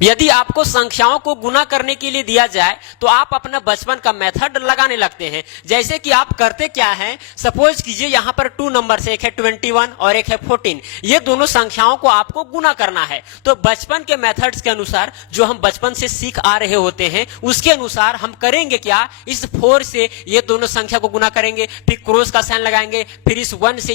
यदि आपको संख्याओं को गुना करने के लिए दिया जाए तो आप अपना बचपन का मेथड लगाने लगते हैं। जैसे कि आप करते क्या है, सपोज कीजिए यहां पर 2 नंबर से, एक है 21 और एक है 14, ये दोनों संख्याओं को आपको गुना करना है। तो बचपन के मेथड्स के अनुसार जो हम बचपन से सीख आ रहे होते हैं उसके अनुसार हम करेंगे क्या, इस 4 से ये दोनों संख्या को गुना करेंगे, फिर क्रॉस का साइन लगाएंगे, फिर इस 1 से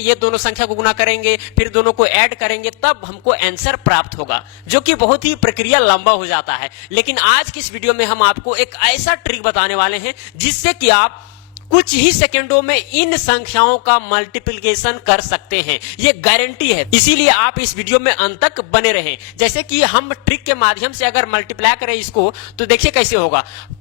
ये दोनों संख्या को गुना करेंगे, फिर दोनों को ऐड करेंगे, तब हमको आंसर प्राप्त होगा, जो कि बहुत ही प्रक्रिया लंबा हो जाता है। लेकिन आज की इस वीडियो में हम आपको एक ऐसा ट्रिक बताने वाले हैं जिससे कि आप कुछ ही सेकंडों में इन संख्याओं का मल्टीप्लिकेशन कर सकते हैं, ये गारंटी है। इसीलिए आप इस वीडियो में अंत तक बने रहें। जैसे कि हम ट्रिक के माध्यम से अगर मल्टीप्लाई करें इसको, तो देखिए कैसे होगा।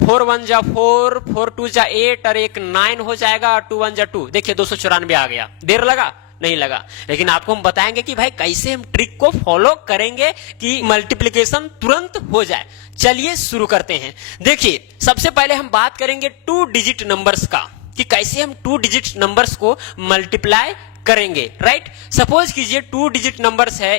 4 1 जा 4, 4 2 जा 8 और एक 9 हो जाएगा और 2 1 जा 2। देखिए 294 आ गया। देर लगा? नहीं लगा। लेकिन आपको हम बताएंगे कि भाई कैसे हम ट्रिक को फॉलो करेंगे कि मल्टीप्लिकेशन तुरंत हो जाए। चलिए शुरू करते हैं। देखिए सबसे पहले हम बात करेंगे 2 डिजिट नंबर्स का, कि कैसे हम 2 डिजिट नंबर्स को मल्टीप्लाई करेंगे। राइट, सपोज कीजिए 2 डिजिट नंबर्स है,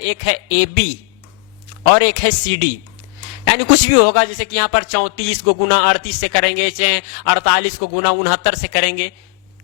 एक है AB और एक है CD, यानी कुछ भी होगा। जैसे कि यहां पर 34 को गुना 38 से करेंगे, 48 को गुना 69 से करेंगे,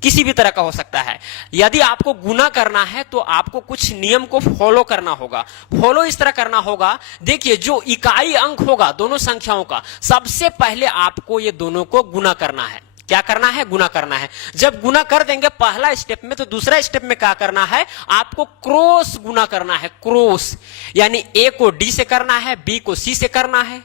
किसी भी तरह का हो सकता है। यदि आपको गुना करना है तो आपको कुछ नियम को फॉलो करना होगा। फॉलो इस तरह करना होगा, देखिए जो इकाई अंक होगा दोनों संख्याओं का, सबसे पहले आपको ये दोनों को गुना करना है। क्या करना है? गुना करना है। जब गुना कर देंगे पहला स्टेप में, तो दूसरा स्टेप में क्या करना है, आपको क्रॉस गुना करना है। क्रॉस यानी A को D से करना है, B को C से करना है।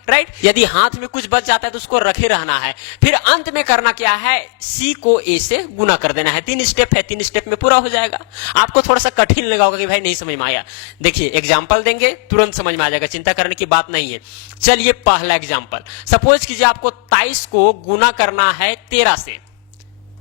राइट, यदि हाथ में कुछ बच जाता है तो उसको रखे रहना है। फिर अंत में करना क्या है, C को A से गुना कर देना है। 3 स्टेप है, 3 स्टेप में पूरा हो जाएगा। आपको थोड़ा सा कठिन लगा होगा कि भाई नहीं समझ में आया। देखिए एग्जाम्पल देंगे, तुरंत समझ में आ जाएगा, चिंता करने की बात नहीं है। चलिए पहला एग्जाम्पल, सपोज कीजिए आपको 23 को गुना करना है 13 से।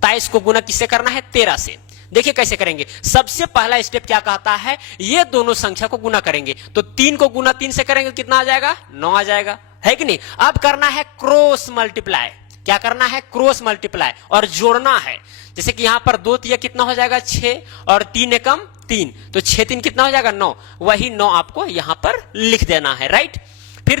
23 को गुना किससे करना है? 13 से। देखिए कैसे करेंगे। सबसे पहला स्टेप क्या कहता है, ये दोनों संख्या को गुना करेंगे। तो 3 को गुना 3 से करेंगे, कितना आ जाएगा? 9 आ जाएगा, है कि नहीं। अब करना है क्रॉस मल्टीप्लाई। क्या करना है? क्रॉस मल्टीप्लाई, और जोड़ना है। जैसे कि यहां पर 2 तिया कितना हो जाएगा? 6, और 3 एकम 3, तो 6 3 कितना हो जाएगा? 9। वही 9 आपको यहां पर लिख देना है। राइट, फिर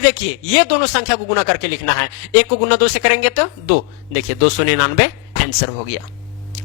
देखिए ये दोनों संख्या को गुना करके लिखना है। 1 को गुना 2 से करेंगे तो 2, देखिए 299 आंसर हो गया।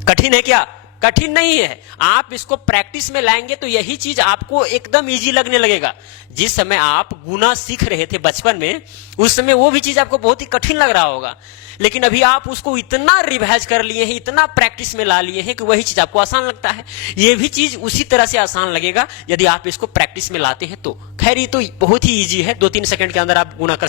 कठिन है क्या? कठिन नहीं है। आप इसको प्रैक्टिस में लाएंगे तो यही चीज आपको एकदम इजी लगने लगेगा। जिस समय आप गुना सीख रहे थे बचपन में, उस समय वो भी चीज आपको बहुत ही कठिन लग रहा होगा, लेकिन अभी आप उसको इतना रिवाइज कर लिए हैं, इतना प्रैक्टिस में ला लिए हैं कि वही चीज आपको आसान लगता है। ये भी चीज उसी तरह से आसान लगेगा यदि आप इसको प्रैक्टिस में लाते हैं तो। खैर ये तो बहुत ही इजी है, 2-3 सेकंड के अंदर आप गुना कर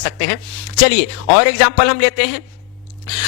सकते हैं। चलिए और एग्जाम्पल हम लेते हैं।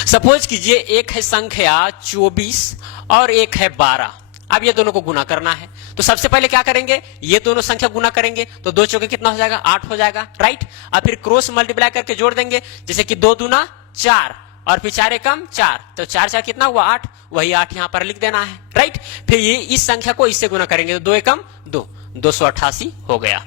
सपोज कीजिए एक है संख्या 24 और एक है 12। अब ये दोनों को गुना करना है, तो सबसे पहले क्या करेंगे, ये दोनों संख्या गुना करेंगे, तो 2 चौके कितना हो जाएगा? 8 हो जाएगा। राइट, अब फिर क्रॉस मल्टीप्लाई करके जोड़ देंगे। जैसे कि 2 दूना 4 और फिर 4 एकम 4, तो 4 4 कितना हुआ? 8। वही 8 यहां पर लिख देना है। राइट, फिर ये इस संख्या को इससे गुना करेंगे, तो 2 एकम 2, 288 हो गया।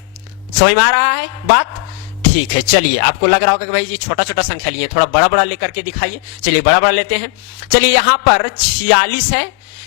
समझ में आ रहा है बात? ठीक है, चलिए आपको लग रहा होगा कि भाई जी छोटा छोटा संख्या लिए, थोड़ा बड़ा बड़ा लेकर के दिखाइए। चलिए बड़ा बड़ा लेते हैं। चलिए यहां पर 46 है,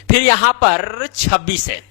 फिर यहां पर 26 है।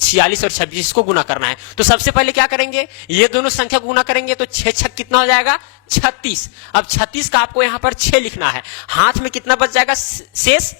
46 और 26 को गुना करना है, तो सबसे पहले क्या करेंगे, ये दोनों संख्या को गुना करेंगे, तो 6 6 कितना हो जाएगा? 36। अब 36 का आपको यहां पर 6 लिखना है। हाथ में कितना बच जाएगा? शेष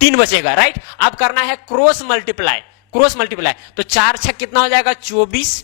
3 बचेगा। राइट, अब करना है क्रॉस मल्टीप्लाई। क्रॉस मल्टीप्लाई, तो 4 6 कितना हो जाएगा? 24,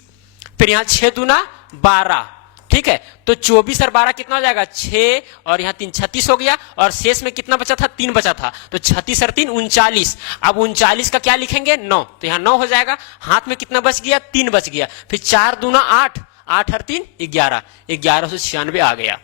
फिर यहां 6 दूना 12। ठीक है, तो 24 और 12 कितना हो जाएगा? 6, और यहां 3 36 हो गया, और शेष में कितना बचा था? 3 बचा था, तो 36 और 3 39। अब 39 का क्या लिखेंगे? 9, तो यहां 9 हो जाएगा। हाथ में कितना बच गया? 3 बच गया। फिर 4 दूना 8, 8 और 3 11, 1196 आ गया,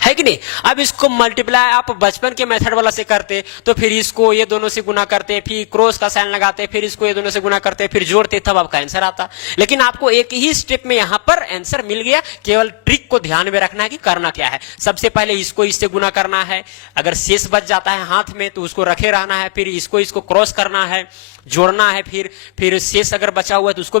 है कि नहीं। अब इसको मल्टीप्लाई आप बचपन के मेथड वाला से करते, तो फिर इसको ये दोनों से गुना करते, फिर क्रॉस का साइन लगाते, फिर इसको ये दोनों से गुना करते, फिर जोड़ते, तब आपका आंसर आता। लेकिन आपको एक ही स्टेप में यहां पर आंसर मिल गया। केवल ट्रिक को ध्यान में रखना है कि करना क्या है। सबसे पहले इसको इससे गुना करना है, अगर शेष बच जाता है हाथ में तो उसको रखे रहना है, फिर इसको क्रॉस करना है, जोड़ना है, फिर शेष अगर बचा हुआ है तो उसको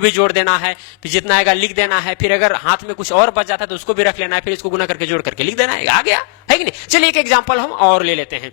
भी जोड़ देना है, फिर जितना आएगा लिख देना है, फिर अगर हाथ में कुछ और बच जाता है तो उसको भी रख लेना है, फिर इसको गुना करके जोड़ करके लिख देना है। आ गया, है कि नहीं। चलिए एक एग्जांपल हम और ले लेते हैं।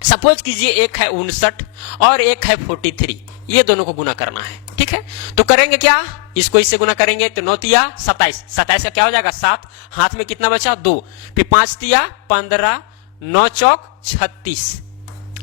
सपोज कीजिए एक है 59 और एक है 43। ये दोनों को गुना करना है, ठीक है। तो करेंगे क्या, इसको इससे गुना करेंगे तो 9 तिया 27, 27 का क्या हो जाएगा 7, हाथ में कितना बचा 2, फिर 5 तिया 15, 9 चौक 36,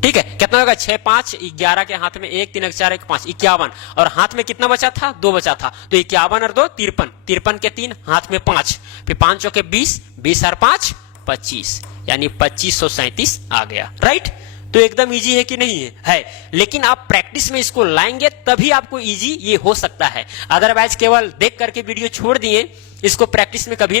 ठीक है। कितना होगा 6 5 11 के हाथ में 1 3 4 1 5 51, और हाथ में कितना बचा था 2 बचा था, तो 51 और 2 53, 53 के 3 हाथ में 5, फिर 5 चौके 20, 20 और 5 25, यानी 2537 आ गया, राइट। तो एकदम इजी है कि नहीं है, लेकिन आप प्रैक्टिस में इसको लाएंगे तभी आपको इजी ये हो सकता है। अदरवाइज केवल देख करके वीडियो छोड़ दिए, इसको प्रैक्टिस में कभी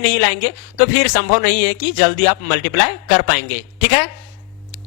नहीं लाएंगे तो फिर संभव नहीं है कि जल्दी आप मल्टीप्लाई कर पाएंगे, ठीक है।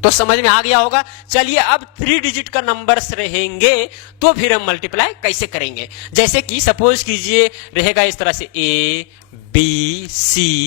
तो समझ में आ गया होगा। चलिए अब 3 डिजिट का नंबर्स रहेंगे तो फिर हम मल्टीप्लाई कैसे करेंगे। जैसे कि सपोज कीजिए रहेगा इस तरह से ABCDEF,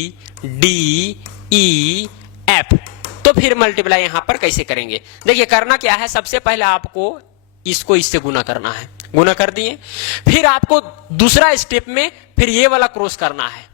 तो फिर मल्टीप्लाई यहां पर कैसे करेंगे। देखिए करना क्या है, सबसे पहले आपको इसको इससे गुना करना है, गुना कर दिए, फिर आपको दूसरा स्टेप में फिर ये वाला क्रॉस करना है,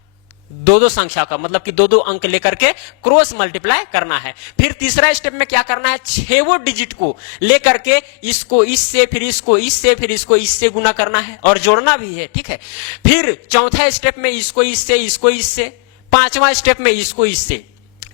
दो दो संख्या का मतलब कि 2-2 अंक लेकर के क्रॉस मल्टीप्लाई करना है। फिर तीसरा स्टेप में क्या करना है, 6 डिजिट को लेकर के इसको इससे, फिर इसको इससे, फिर इसको इससे गुना करना है और जोड़ना भी है, ठीक है। फिर चौथा स्टेप में इसको इससे, इसको इससे, पांचवा स्टेप में इसको इससे,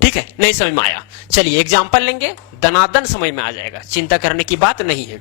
ठीक है। नहीं समझ में आया, चलिए एग्जाम्पल लेंगे, दनादन समझ में आ जाएगा, चिंता करने की बात नहीं है।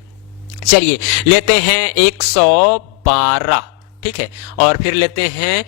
चलिए लेते हैं 112, ठीक है, और फिर लेते हैं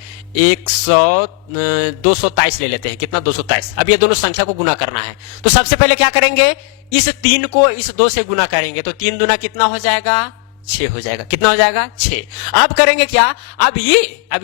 227 ले लेते हैं, कितना 227। अब ये दोनों संख्या को गुना करना है, तो सबसे पहले क्या करेंगे, इस 3 को इस 2 से गुना करेंगे, तो 3 दूना कितना हो जाएगा 6 हो जाएगा, कितना हो जाएगा 6। अब करेंगे क्या, अब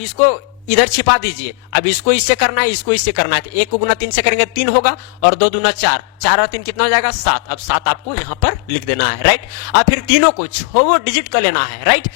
इसको इधर छिपा दीजिए, अब इसको इससे करना है, इसको इससे करना है, तो 1 को गुना 3 से करेंगे 3 होगा, और 2 दूना 4, 4 और 3 कितना हो जाएगा 7। अब 7 आपको यहां पर लिख देना है, राइट। अब फिर तीनों को 6 डिजिट का लेना है, राइट।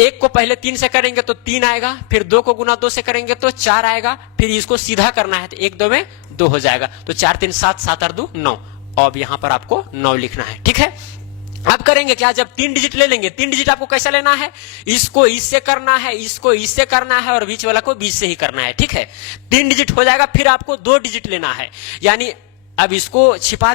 1 को पहले 3 से करेंगे तो 3 आएगा, फिर 2 को गुना 2 से करेंगे तो 4 आएगा, फिर इसको सीधा करना है तो 1 2 में 2 हो जाएगा, तो 4 3 7, 7 और 2 9। अब यहां पर आपको 9 लिखना है, ठीक है। अब करेंगे क्या, जब 3 डिजिट ले लेंगे, 3 डिजिट आपको कैसा लेना है, इसको इससे करना है, इसको इससे करना है, और बीच वाला को बीच से ही करना है, ठीक है। 3 डिजिट हो जाएगा, फिर आपको 2 डिजिट लेना है, यानी अब इसको छिपा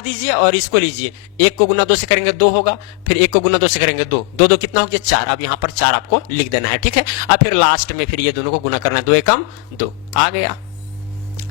दीजिए और इसको लीजिए, 1 को गुना 2 से करेंगे 2 होगा, फिर 1 को गुना 2 से करेंगे 2, 2 2 कितना हो गया 4। अब यहां पर 4 आपको लिख देना है, ठीक है। अब फिर लास्ट में फिर ये दोनों को गुना करना है, 2 एकम 2 आ गया,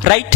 राइट।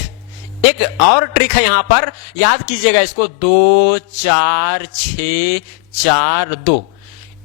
एक और ट्रिक है यहां पर, याद कीजिएगा इसको, 2 4 6 4 2।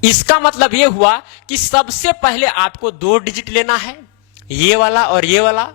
इसका मतलब यह हुआ कि सबसे पहले आपको 2 डिजिट लेना है, ये वाला और ये वाला,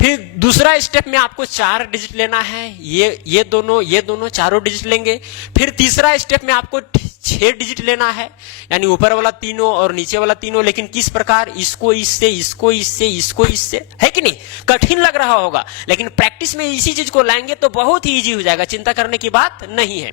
फिर दूसरा स्टेप में आपको 4 डिजिट लेना है, ये दोनों चारों डिजिट लेंगे, फिर तीसरा स्टेप में आपको 6 डिजिट लेना है, यानी ऊपर वाला तीनों और नीचे वाला तीनों, लेकिन किस प्रकार, इसको इससे, इसको इससे, इसको इससे, है कि नहीं। कठिन लग रहा होगा, लेकिन प्रैक्टिस में इसी चीज को लाएंगे तो बहुत ही इजी हो जाएगा, चिंता करने की बात नहीं है,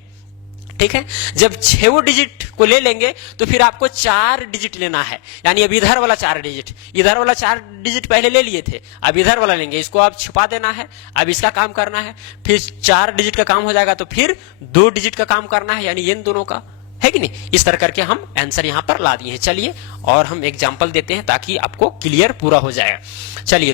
ठीक है। जब 6 डिजिट को ले लेंगे तो फिर आपको 4 डिजिट लेना है, यानी अब इधर वाला 4 डिजिट, इधर वाला 4 डिजिट पहले ले लिए थे, अब इधर वाला लेंगे, इसको आप छुपा देना है, अब इसका काम करना है, फिर 4 डिजिट का काम हो जाएगा तो फिर 2 डिजिट का काम करना है, यानी इन दोनों का, है कि नहीं। इस तरह करके हम आंसर यहां पर ला दिए हैं। चलिए और हम एग्जाम्पल देते हैं ताकि आपको क्लियर पूरा हो जाएगा। चलिए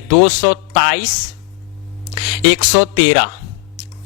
227 113,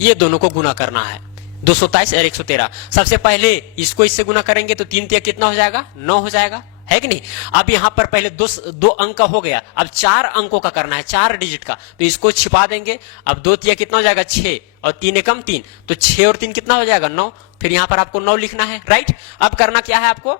ये दोनों को गुना करना है, 227 और 113। सबसे पहले इसको इससे गुना करेंगे तो 3 3 कितना हो जाएगा 9 हो जाएगा, है कि नहीं। अब यहां पर पहले 2 अंक का हो गया, अब 4 अंकों का करना है, 4 डिजिट का, तो इसको छिपा देंगे। अब 2 3 कितना हो जाएगा 6, और 3 एकम 3, तो 6 और 3 कितना हो जाएगा 9, फिर यहां पर आपको 9 लिखना है, राइट। अब करना क्या है आपको,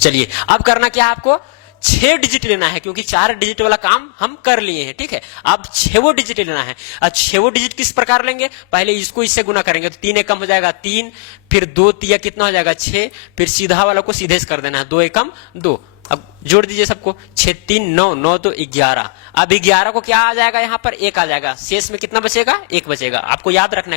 चलिए अब करना क्या है आपको, 6 डिजिट लेना है, क्योंकि 4 डिजिट वाला काम हम कर लिए हैं, ठीक है। अब 6 डिजिट लेना है। अब 6 डिजिट किस प्रकार लेंगे, पहले इसको इससे गुना करेंगे तो 3 एकम हो जाएगा 3, फिर 2 3 कितना हो जाएगा 6, फिर सीधा वाला को सीधे से कर देना है, 2 एकम 2। अब जोड़ दीजिए सबको, 6 3 9 9 तो 11। अब 11 को क्या आ जाएगा, यहां पर 1 आ जाएगा, शेष में कितना बचेगा 1 बचेगा। आपको याद रखना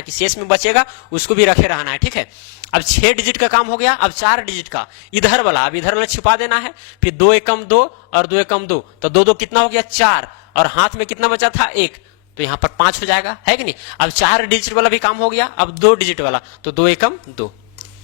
कि शेष में बचेगा उसको भी रखे रहना है, ठीक है। अब 6 डिजिट का काम हो गया, अब 4 डिजिट का इधर वाला, अब इधर वाला छिपा देना है, फिर 2 एकम 2 और 2 एकम 2, तो 2 2 कितना हो गया 4, और हाथ में कितना बचा था 1, तो यहां पर 5 हो जाएगा, है कि नहीं। अब 4 डिजिट वाला भी काम हो गया, अब 2 डिजिट वाला, तो 2 एकम 2,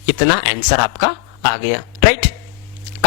इतना आंसर आपका आ गया, राइट।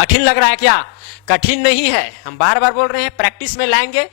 कठिन लग रहा है क्या, कठिन नहीं है, हम बार बार बोल रहे हैं, प्रैक्टिस में लाएंगे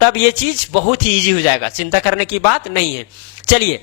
तब ये चीज बहुत ही इजी हो जाएगा, चिंता करने की बात नहीं है। चलिए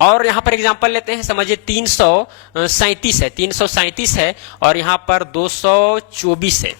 और यहां पर एग्जांपल लेते हैं, समझिए 337 है, 337 है और यहां पर 224 है,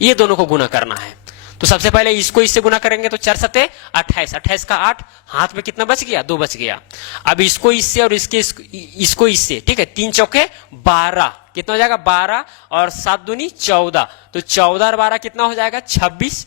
ये दोनों को गुना करना है। तो सबसे पहले इसको इससे गुना करेंगे तो 4 सते 28, 28 का 8, हाथ में कितना बच गया, 2 बच गया। अब इसको इससे और इसको इससे, ठीक है, 3 चौके 12, कितना हो जाएगा 12 और 7 दूनी 14, तो 14 और 12 कितना हो जाएगा 26,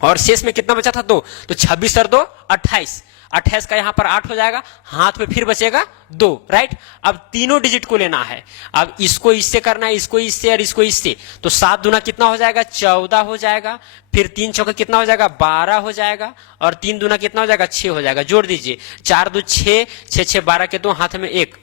और शेष में कितना बचा था 2, तो 26 और 2 28, 28 का यहां पर 8 हो जाएगा, हाथ में फिर बचेगा 2, राइट। अब तीनों डिजिट को लेना है, अब इसको इससे करना है, इसको इससे और इसको इससे, तो 7 दूना कितना हो जाएगा 14 हो जाएगा, फिर 3 चौका कितना हो जाएगा 12 हो जाएगा, और 3 दूना कितना हो जाएगा 6 हो जाएगा। जोड़ दीजिए, 4 2 6, 6 6 12 के 2, हाथ में 1,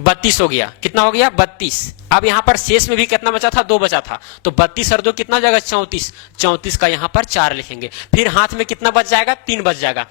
32 हो गया, कितना हो गया 32। अब यहां पर शेष में भी कितना बचा था 2 बचा था, तो 32 और 2 कितना हो जाएगा 34, 34 का यहां पर 4 लिखेंगे, फिर हाथ में कितना बच जाएगा 3 बच जाएगा,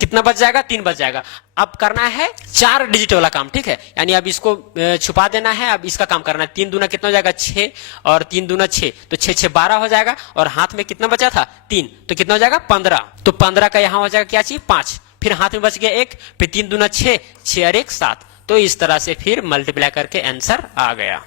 कितना बच जाएगा 3 बच जाएगा। अब करना है 4 डिजिट वाला काम, ठीक है, यानी अब इसको छुपा देना है, अब इसका काम करना है। 3 दूना कितना हो जाएगा 6 और 3 दूना 6, तो 6 6 12 हो जाएगा, और हाथ में कितना बचा था 3, तो कितना हो जाएगा 15, तो 15 का यहां हो जाएगा क्या चीज 5, फिर हाथ में बच गया 1, फिर 3 दूना 6, 6 और 1 7, तो इस तरह से फिर मल्टीप्लाई करके आंसर आ गया,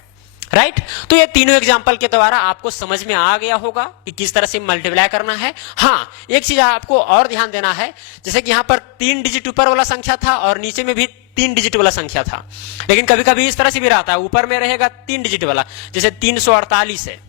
राइट। तो ये तीनों एग्जांपल के द्वारा आपको समझ में आ गया होगा कि किस तरह से मल्टीप्लाई करना है। हाँ, एक चीज आपको और ध्यान देना है, जैसे कि यहां पर 3 डिजिट ऊपर वाला संख्या था और नीचे में भी 3 डिजिट वाला संख्या था, लेकिन कभी कभी इस तरह से भी रहता है, ऊपर में रहेगा 3 डिजिट वाला, जैसे 348 है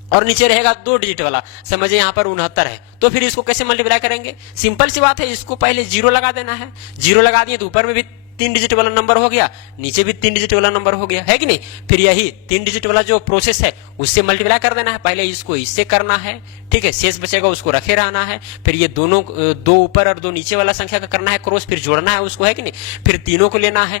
और नीचे रहेगा 2 डिजिट वाला, समझिए यहां पर 69 है, तो फिर इसको कैसे मल्टीप्लाई करेंगे, सिंपल सी बात है, इसको पहले 0 लगा देना है, 0 लगा दिए तो ऊपर में भी 3 डिजिट वाला नंबर हो गया, नीचे भी 3 डिजिट वाला नंबर हो गया, है कि नहीं। फिर यही 3 डिजिट वाला जो प्रोसेस है उससे मल्टीप्लाई कर देना है, पहले इसको इससे करना है, ठीक है, शेष बचेगा उसको रखे रहना है, फिर ये दोनों 2 ऊपर और 2 नीचे वाला संख्या का करना है क्रॉस, फिर जोड़ना है उसको, है कि नहीं, फिर तीनों को लेना है,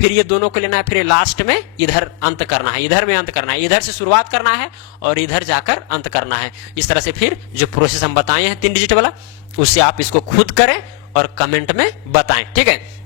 फिर ये दोनों को लेना है, फिर लास्ट में इधर अंत करना है, इधर में अंत करना है, इधर से शुरुआत करना है और इधर जाकर अंत करना है। इस तरह से फिर जो प्रोसेस हम बताए हैं 3 डिजिट वाला, उससे आप इसको खुद करें और कमेंट में बताएं, ठीक है।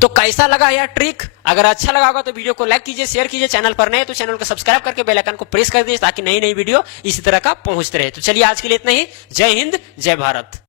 तो कैसा लगा यह ट्रिक, अगर अच्छा लगा होगा तो वीडियो को लाइक कीजिए, शेयर कीजिए, चैनल पर नए तो चैनल को सब्सक्राइब करके बेल आइकन को प्रेस कर दीजिए ताकि नई नई वीडियो इसी तरह का पहुंचते रहे। तो चलिए आज के लिए इतना ही, जय हिंद जय भारत।